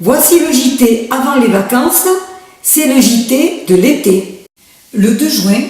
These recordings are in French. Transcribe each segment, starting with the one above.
Voici le JT avant les vacances, c'est le JT de l'été. Le 2 juin,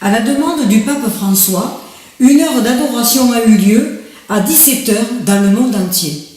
à la demande du pape François, une heure d'adoration a eu lieu à 17 h dans le monde entier.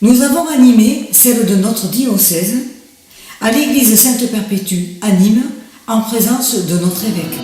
Nous avons animé celle de notre diocèse à l'église Sainte-Perpétue à Nîmes en présence de notre évêque.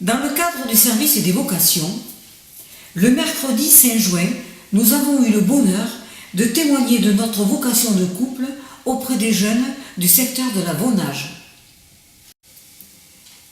Dans le cadre du service des vocations, le mercredi 5 juin, nous avons eu le bonheur de témoigner de notre vocation de couple auprès des jeunes du secteur de la Vaunage.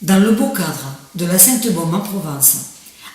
Dans le beau cadre de la Sainte-Baume en Provence,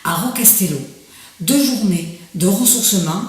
à Rocastello, 2 journées de ressourcement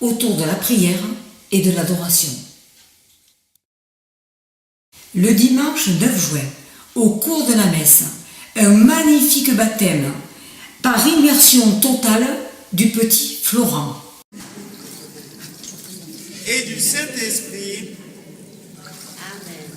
autour de la prière et de l'adoration. Le dimanche 9 juin, au cours de la messe, un magnifique baptême par immersion totale du petit Florent. Et du Saint-Esprit. Amen.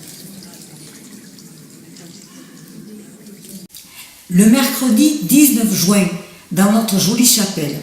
Le mercredi 19 juin, dans notre jolie chapelle,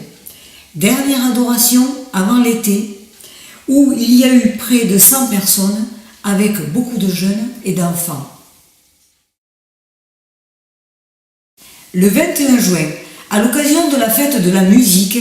dernière adoration avant l'été, où il y a eu près de 100 personnes avec beaucoup de jeunes et d'enfants. Le 21 juin, à l'occasion de la fête de la musique,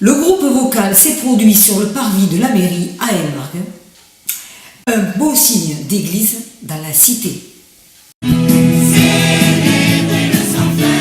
le groupe vocal s'est produit sur le parvis de la mairie à Elmargue, un beau signe d'église dans la cité. Célébrez le sans fin,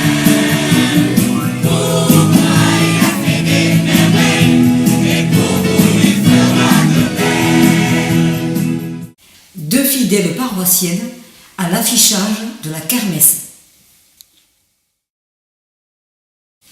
pour moi il a fait des merveilles, et pour vous il fera de paix. 2 fidèles paroissiennes à l'affichage de la kermesse.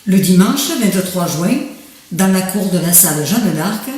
Le dimanche 23 juin, dans la cour de la salle Jeanne d'Arc,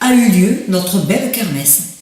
a eu lieu notre belle kermesse.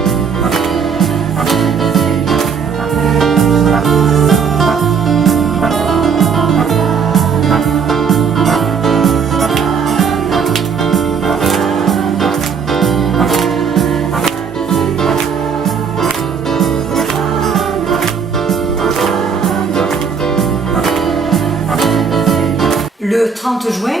Le 30 juin,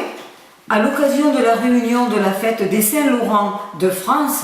à l'occasion de la réunion de la fête des Saint-Laurent de France,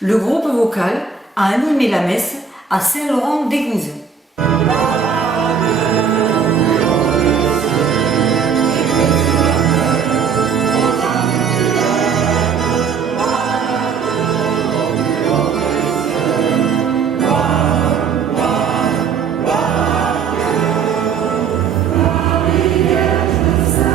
le groupe vocal a animé la messe à Saint-Laurent-d'Égouz.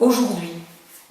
Aujourd'hui,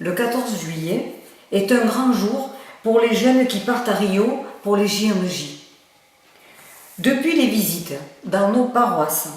le 14 juillet, est un grand jour pour les jeunes qui partent à Rio pour les JMJ. Depuis les visites dans nos paroisses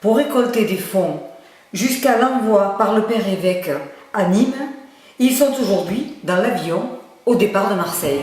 pour récolter des fonds jusqu'à l'envoi par le Père évêque à Nîmes, ils sont aujourd'hui dans l'avion au départ de Marseille.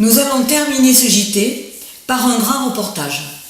Nous allons terminer ce JT par un grand reportage.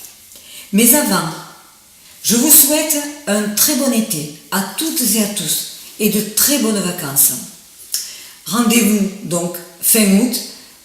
Mais avant, je vous souhaite un très bon été à toutes et à tous et de très bonnes vacances. Rendez-vous donc fin août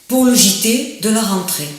pour le JT de la rentrée.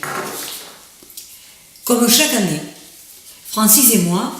Comme chaque année, Francis et moi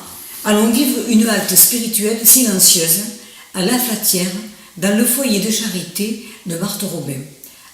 allons vivre une halte spirituelle silencieuse à La Flatière dans le foyer de charité de Marthe Robin,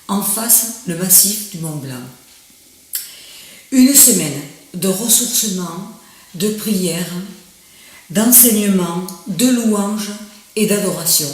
en face le massif du Mont Blanc. Une semaine de ressourcement, de prière, d'enseignement, de louange et d'adoration.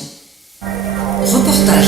Reportage.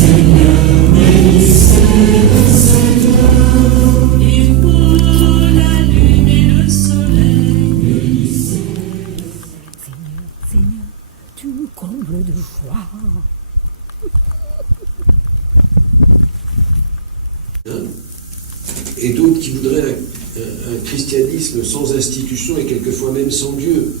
Et d'autres qui voudraient un christianisme sans institution et quelquefois même sans Dieu.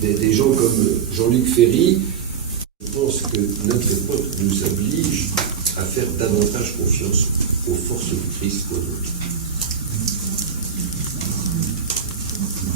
Des gens comme Jean-Luc Ferry, je pense que notre époque nous oblige à faire davantage confiance aux forces du Christ qu'aux autres.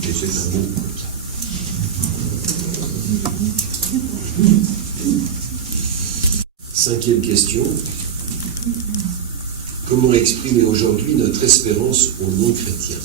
Et c'est un mot comme ça. 5e question. Comment exprimer aujourd'hui notre espérance aux non-chrétiens?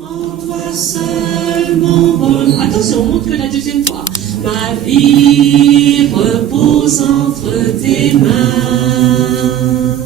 En toi seul mon bonheur. Attention, on montre que la deuxième fois. Ma vie repose entre tes mains.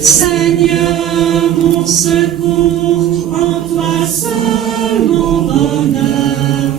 Seigneur, mon secours, en toi seul mon bonheur.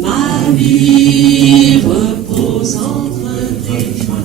Ma vie repose entre tes mains.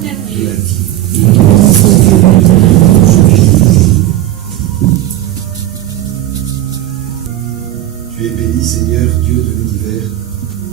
Tu es béni, Seigneur, Dieu de l'univers,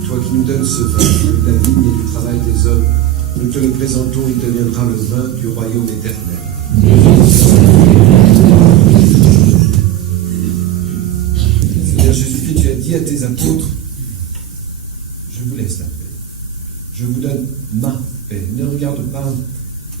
toi qui nous donnes ce vin, fruit de la vigne et du travail des hommes. Nous te le présentons, il deviendra le vin du royaume éternel. Seigneur Jésus-Christ, tu as dit à tes apôtres, je vous laisse la paix. Je vous donne ma paix. Ne regarde pas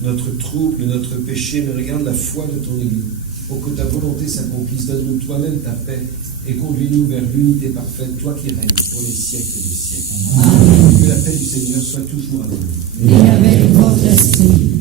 notre trouble, notre péché, mais regarde la foi de ton Église. Pour que ta volonté s'accomplisse, donne-nous toi-même ta paix et conduis-nous vers l'unité parfaite, toi qui règnes pour les siècles des siècles. Amen. Que la paix du Seigneur soit toujours avec nous. Et avec votre esprit.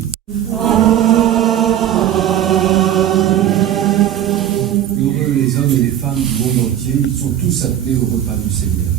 Heureux les hommes et les femmes du monde entier, ils sont tous appelés au repas du Seigneur.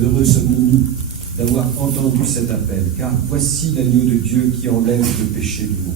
Heureux sommes-nous d'avoir entendu cet appel, car voici l'agneau de Dieu qui enlève le péché du monde.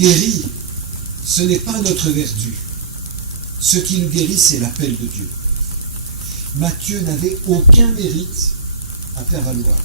guérit, ce n'est pas notre vertu. Ce qui nous guérit, c'est l'appel de Dieu. Matthieu n'avait aucun mérite à faire valoir.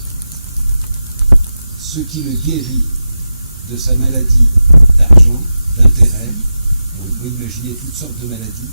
Ce qui le guérit de sa maladie d'argent, d'intérêt, on peut imaginer toutes sortes de maladies,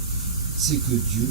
c'est que Dieu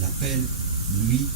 l'appelle, lui,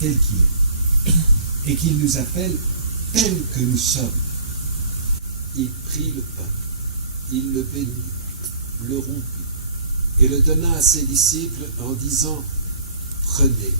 tel qu'il est. Et qu'il nous appelle tels que nous sommes. Il prit le pain, il le bénit, le rompit, et le donna à ses disciples en disant : Prenez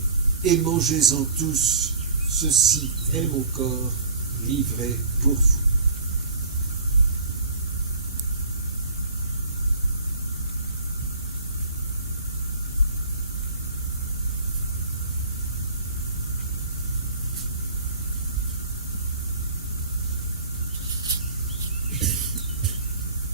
et mangez-en tous, ceci est mon corps livré pour vous.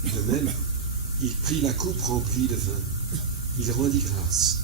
De même, il prit la coupe remplie de vin, il rendit grâce,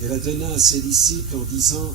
et la donna à ses disciples en disant :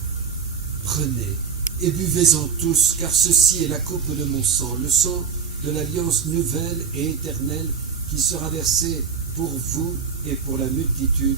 Prenez et buvez-en tous, car ceci est la coupe de mon sang, le sang de l'alliance nouvelle et éternelle qui sera versé pour vous et pour la multitude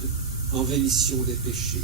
en rémission des péchés.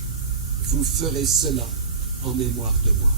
Vous ferez cela en mémoire de moi.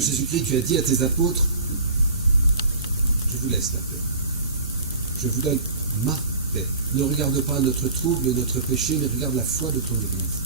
Seigneur Jésus-Christ, tu as dit à tes apôtres, je vous laisse la paix. Je vous donne ma paix. Ne regarde pas notre trouble et notre péché, mais regarde la foi de ton Église.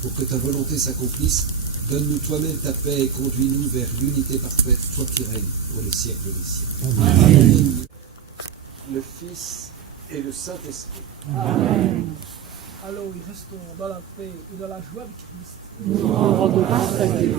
Pour que ta volonté s'accomplisse, donne-nous toi-même ta paix et conduis-nous vers l'unité parfaite, toi qui règnes pour les siècles des siècles. Amen. Le Fils et le Saint-Esprit. Amen. Alors, restons dans la paix et dans la joie de Christ. Nous rendons grâce à Dieu.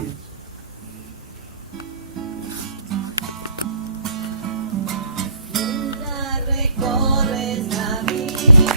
Recorres la vida,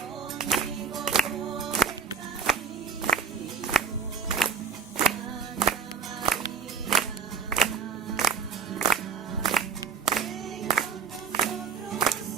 conmigo por el camino,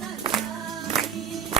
Santa María.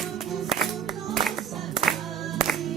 Ven con nosotros al caminar,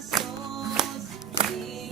Santa María,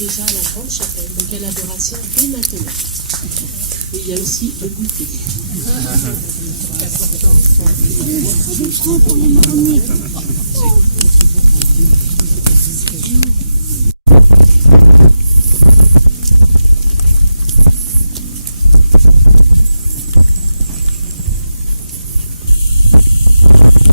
déjà à la grande chapelle, donc il y a l'adoration dès maintenant. Et il y a aussi le goûter.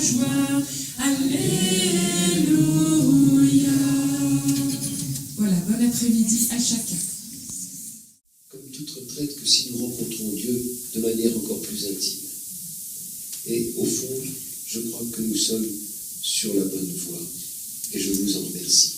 joie. Alléluia. Voilà, bon après-midi à chacun. Comme toute retraite, que si nous rencontrons Dieu de manière encore plus intime. Et au fond, je crois que nous sommes sur la bonne voie. Et je vous en remercie.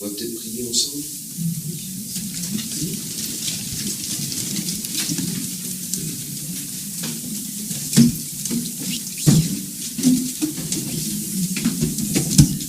On va peut-être prier ensemble.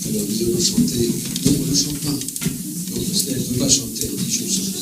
Alors nous allons chanter. Non, on ne chante pas. Non, parce qu'elle ne veut pas chanter, elle dit je chante.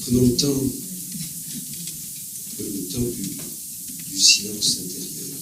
Prenons le temps du silence intérieur.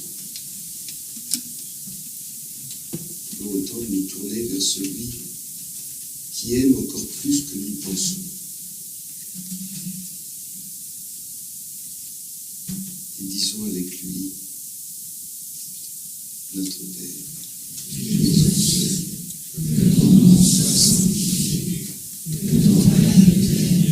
Prenons le temps de nous tourner vers celui qui aime encore plus que nous pensons. Et disons avec lui, notre Père.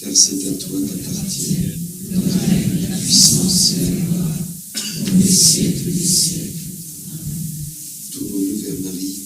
Car c'est à toi qu'appartient le règne, la puissance et la gloire, pour les siècles des siècles. Tournons-nous vers Marie,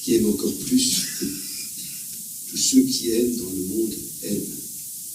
qui aime encore plus que tous ceux qui aiment dans le monde aiment,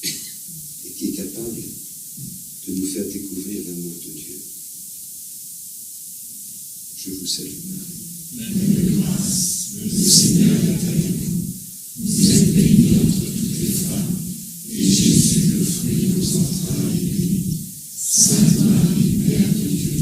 et qui est capable de nous faire découvrir l'amour de Dieu. Je vous salue, Marie. Pleine de grâce, le Seigneur est avec vous. Vous êtes bénie entre toutes les femmes, et Jésus, le fruit de vos entrailles, est béni. Sainte Marie, Mère de Dieu,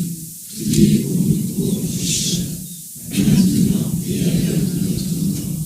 priez pour nous pauvres pécheurs, maintenant et à l'heure de notre mort.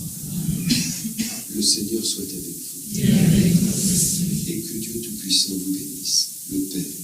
Le Seigneur soit avec vous. Et avec votre esprit. Et que Dieu Tout-Puissant vous bénisse, le Père,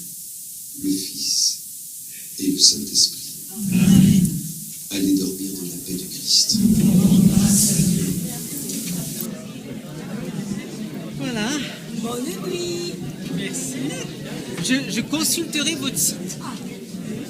le Fils et le Saint-Esprit. Amen. Allez dormir dans la paix du Christ. Voilà. Bonne nuit. Merci. Je consulterai votre site.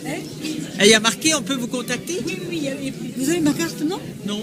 Et il y a marqué, on peut vous contacter? Oui, vous avez ma carte, non? Non.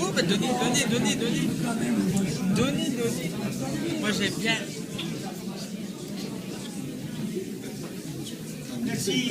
Oh, bah donnez. Donnez. Moi, j'aime bien. Merci.